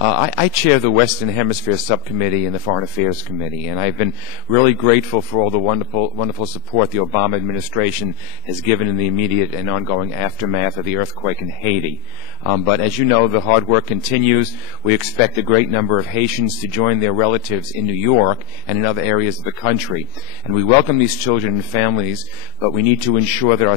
I chair the Western Hemisphere Subcommittee in the Foreign Affairs Committee, and I've been really grateful for all the wonderful support the Obama administration has given in the immediate and ongoing aftermath of the earthquake in Haiti. But as you know, the hard work continues. We expect a great number of Haitians to join their relatives in New York and in other areas of the country. And we welcome these children and families, but we need to ensure that our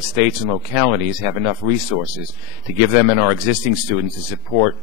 states and localities have enough resources to give them and our existing students the support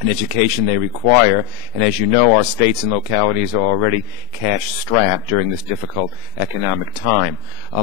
and education they require. And as you know, our states and localities are already cash-strapped during this difficult economic time.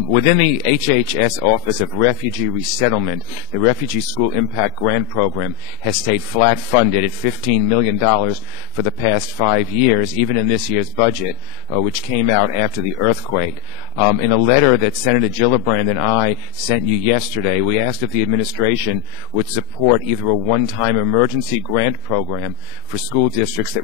Within the HHS Office of Refugee Resettlement, the Refugee School Impact Grant Program has stayed flat-funded at $15 million for the past 5 years, even in this year's budget, which came out after the earthquake. In a letter that Senator Gillibrand and I sent you yesterday, we asked if the administration would support either a one-time emergency grant program for school districts that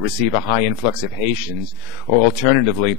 receive a high influx of Haitians, or alternatively,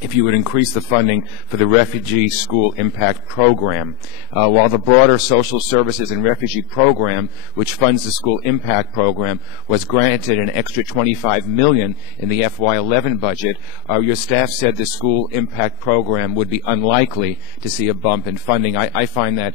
if you would increase the funding for the Refugee School Impact Program. While the broader Social Services and Refugee Program, which funds the School Impact Program, was granted an extra $25 million in the FY11 budget, your staff said the School Impact Program would be unlikely to see a bump in funding. I find that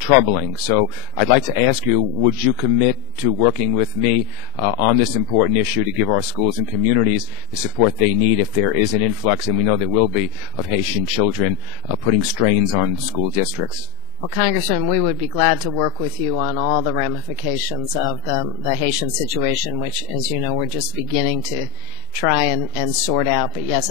troubling. So I'd like to ask you, would you commit to working with me on this important issue to give our schools and communities the support they need if there is an influx, and we know there will be, of Haitian children putting strains on school districts? Well, Congressman, we would be glad to work with you on all the ramifications of the Haitian situation, which, as you know, we're just beginning to try and sort out. But yes,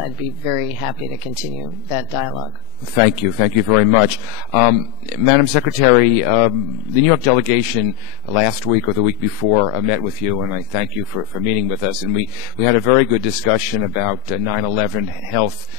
I'd be very happy to continue that dialogue. Thank you. Thank you very much. Madam Secretary, the New York delegation last week or the week before met with you, and I thank you for meeting with us. And we had a very good discussion about 9/11 health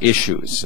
issues.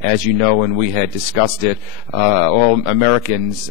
As you know, and we had discussed it, all Americans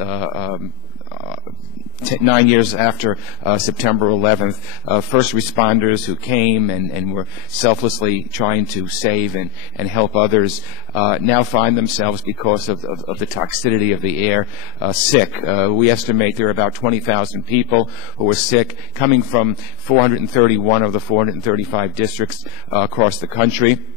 9 years after September 11th, first responders who came and were selflessly trying to save and help others now find themselves, because of the toxicity of the air, sick. We estimate there are about 20,000 people who were sick, coming from 431 of the 435 districts across the country.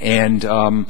And some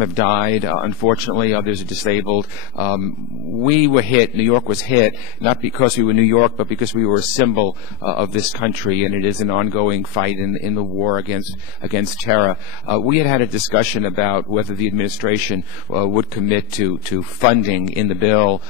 have died, unfortunately, others are disabled. We were hit, New York was hit, not because we were New York, but because we were a symbol of this country, and it is an ongoing fight in the war against terror. We had a discussion about whether the administration would commit to funding in the bill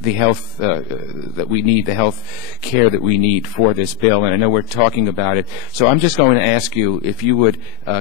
the health that we need, the health care that we need for this bill, and I know we're talking about it. So I'm just going to ask you if you would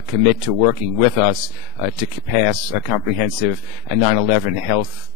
commit to working with us to pass a comprehensive 9/11 health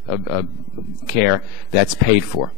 care that's paid for.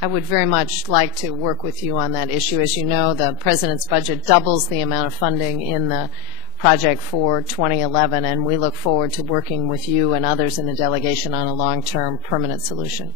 I would very much like to work with you on that issue. As you know, the President's budget doubles the amount of funding in the project for 2011, and we look forward to working with you and others in the delegation on a long-term permanent solution.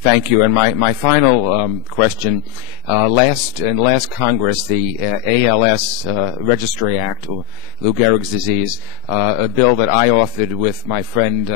Thank you. And my final question, in the last Congress, the ALS Registry Act, or Lou Gehrig's disease, a bill that I authored with my friend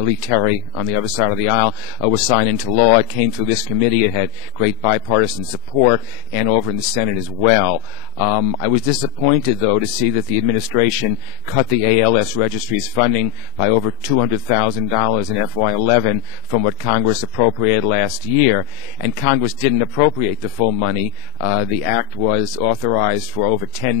Lee Terry on the other side of the aisle, was signed into law. It came through this committee. It had great bipartisan support, and over in the Senate as well. I was disappointed, though, to see that the administration cut the ALS Registry's funding by over $200,000 in FY11 from what Congress appropriated last year, and Congress didn't appropriate the full money. The act was authorized for over $10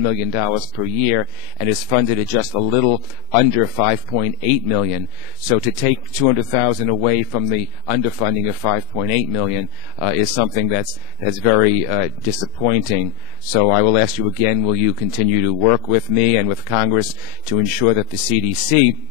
million per year and is funded at just a little under $5.8 million. So to take $200,000 away from the underfunding of $5.8 million is something that's very disappointing. So I will ask you again, will you continue to work with me and with Congress to ensure that the CDC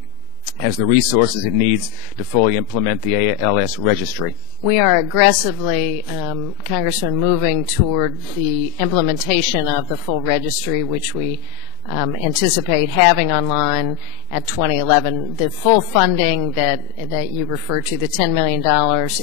has the resources it needs to fully implement the ALS registry? We are aggressively, Congressman, moving toward the implementation of the full registry, which we anticipate having online at 2011. The full funding that you referred to, the $10 million,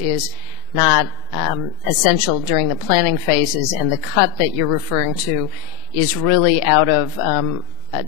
is not essential during the planning phases, and the cut that you're referring to is really out of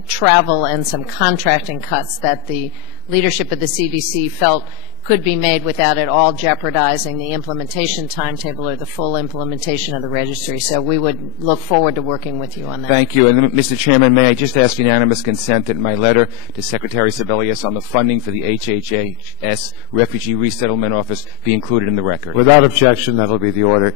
travel and some contracting cuts that the leadership of the CDC felt could be made without at all jeopardizing the implementation timetable or the full implementation of the registry. So we would look forward to working with you on that. Thank you. And, Mr. Chairman, may I just ask unanimous consent that my letter to Secretary Sebelius on the funding for the HHS Refugee Resettlement Office be included in the record? Without objection, that will be the order.